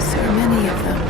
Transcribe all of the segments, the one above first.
So many of them.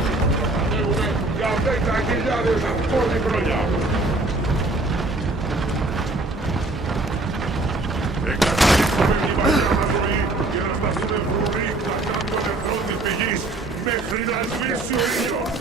Μέχρι να σβήσει ο ήλιος!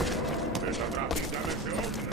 Μέσα τα πήγαμε σε όπλα!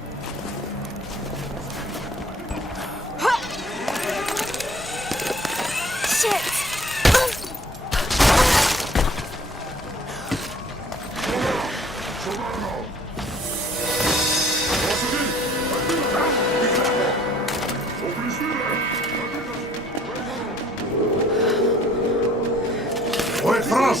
Ο εχθρός!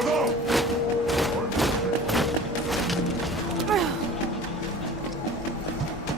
Εδώ!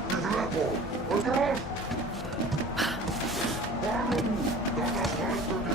Τι βλέπω! Ο εχθρός! Πάνω μου! Κατασχέστε με!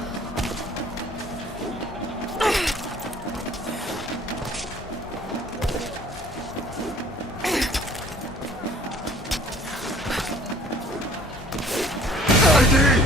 Εκεί!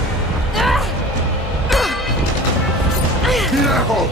Τι έχω!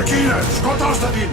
Εκείνε! Σκοτώστε την!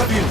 один!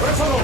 Высунул!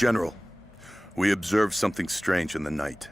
General, we observed something strange in the night.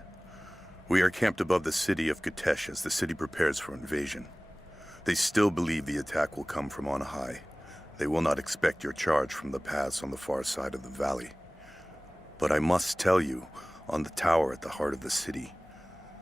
We are camped above the city of Gatesh as the city prepares for invasion. They still believe the attack will come from on high. They will not expect your charge from the paths on the far side of the valley. But I must tell you, on the tower at the heart of the city,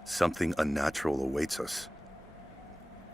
something unnatural awaits us.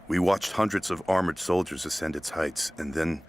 We watched hundreds of armored soldiers ascend its heights, and then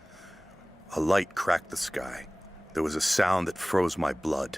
a light cracked the sky. There was a sound that froze my blood,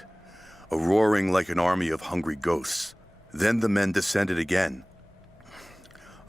a roaring like an army of hungry ghosts. Then the men descended again.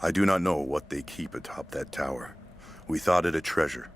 I do not know what they keep atop that tower. We thought it a treasure,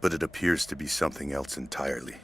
but it appears to be something else entirely.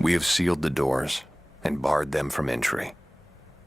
We have sealed the doors and barred them from entry.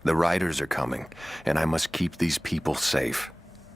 The riders are coming, and I must keep these people safe.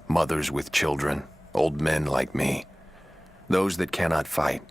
Mothers with children, old men like me. Those that cannot fight.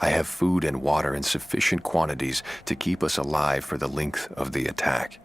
I have food and water in sufficient quantities to keep us alive for the length of the attack.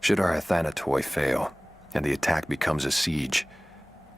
Should our Athanatoi fail, and the attack becomes a siege,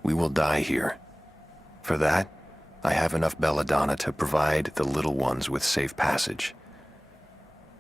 we will die here. For that, I have enough belladonna to provide the little ones with safe passage.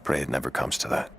Pray it never comes to that.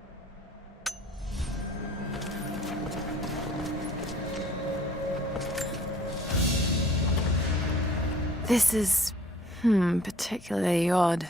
This is, particularly odd.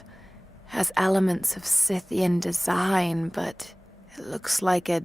Has elements of Scythian design, but it looks like a...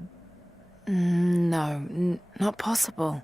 No, not possible.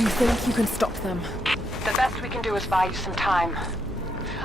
Do you think you can stop them? The best we can do is buy you some time.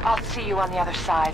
I'll see you on the other side.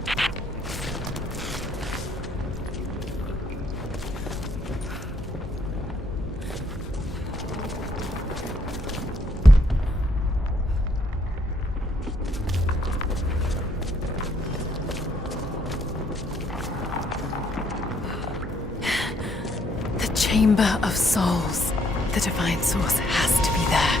The Chamber of Souls. The Divine Source has to be there.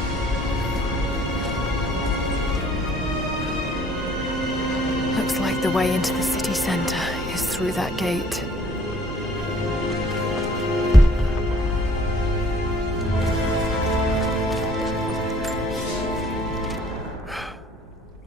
Looks like the way into the city center is through that gate.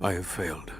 I have failed.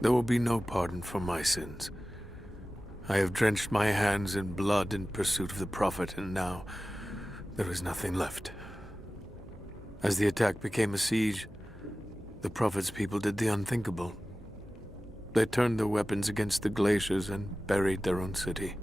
There will be no pardon for my sins. I have drenched my hands in blood in pursuit of the Prophet, and now there is nothing left. As the attack became a siege, the Prophet's people did the unthinkable. They turned their weapons against the glaciers and buried their own city.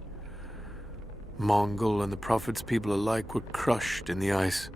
Mongol and the Prophet's people alike were crushed in the ice.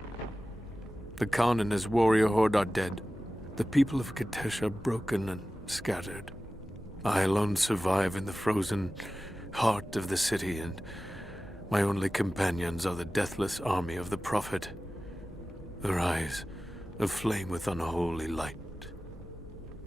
The Khan and his warrior horde are dead. The people of Kitezh are broken and scattered. I alone survive in the frozen heart of the city, and my only companions are the deathless army of the Prophet, their eyes aflame with unholy light.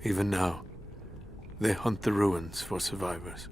Even now, they hunt the ruins for survivors.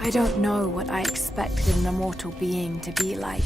I don't know what I expected an immortal being to be like,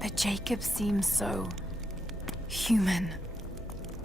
but Jacob seems so human.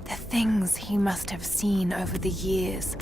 The things he must have seen over the years,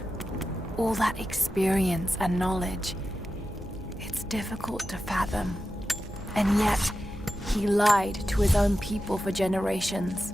all that experience and knowledge, it's difficult to fathom. And yet, he lied to his own people for generations,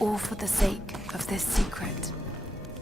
all for the sake of this secret.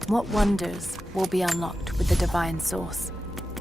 What wonders will be unlocked with the Divine Source?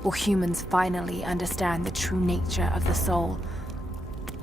Will humans finally understand the true nature of the soul?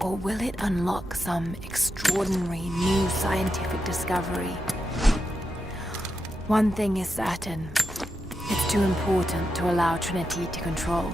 Or will it unlock some extraordinary new scientific discovery? One thing is certain. It's too important to allow Trinity to control.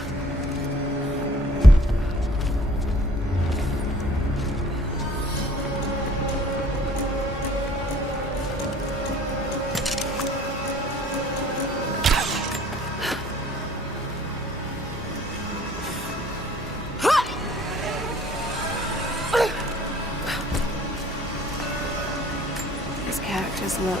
Characters look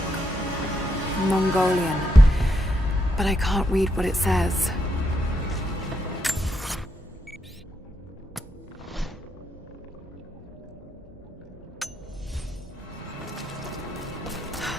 Mongolian, but I can't read what it says.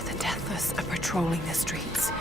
The Deathless are patrolling the streets.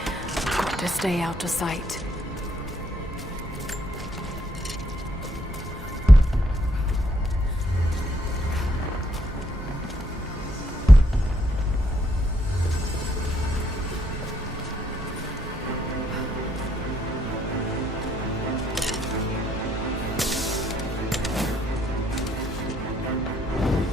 Got to stay out of sight.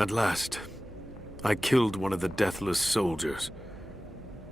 At last, I killed one of the Deathless soldiers.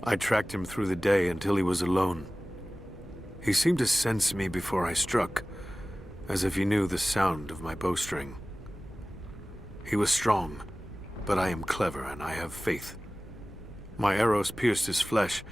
I tracked him through the day until he was alone. He seemed to sense me before I struck, as if he knew the sound of my bowstring. He was strong, but I am clever and I have faith. My arrows pierced his flesh,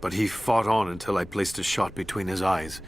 but he fought on until I placed a shot between his eyes.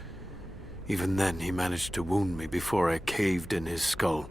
Even then, he managed to wound me before I caved in his skull.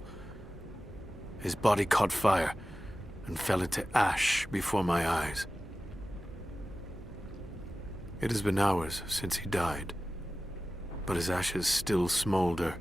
His body caught fire and fell into ash before my eyes. It has been hours since he died, but his ashes still smolder,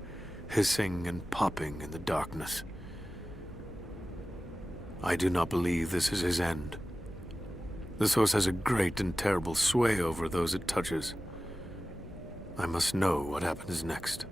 hissing and popping in the darkness. I do not believe this is his end. The source has a great and terrible sway over those it touches. I must know what happens next.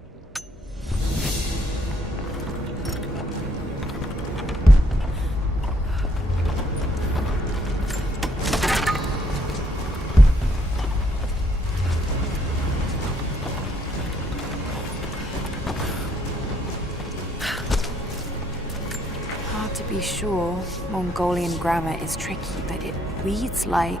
To be sure, Mongolian grammar is tricky, but it reads like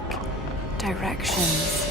directions.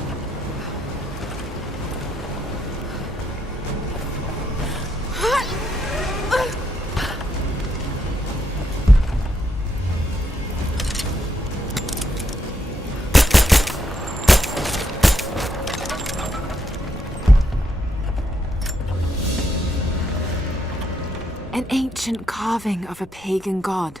An ancient carving of a pagan god.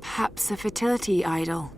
Perhaps a fertility idol.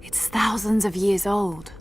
It's thousands of years old.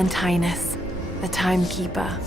Valentinus, the timekeeper.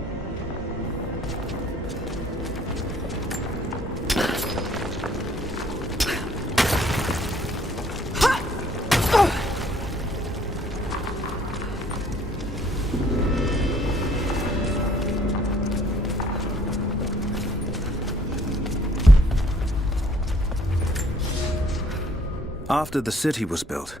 After the city was built,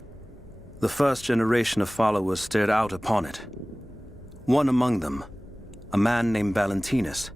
the first generation of followers stared out upon it. One among them, a man named Valentinus,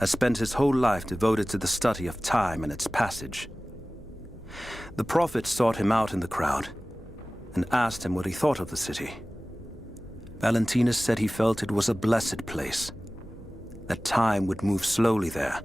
has spent his whole life devoted to the study of time and its passage. The prophet sought him out in the crowd and asked him what he thought of the city. Valentinus said he felt it was a blessed place, that time would move slowly there,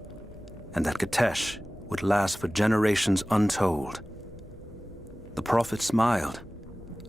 and that Kitezh would last for generations untold. The prophet smiled,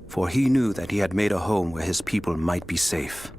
for he knew that he had made a home where his people might be safe.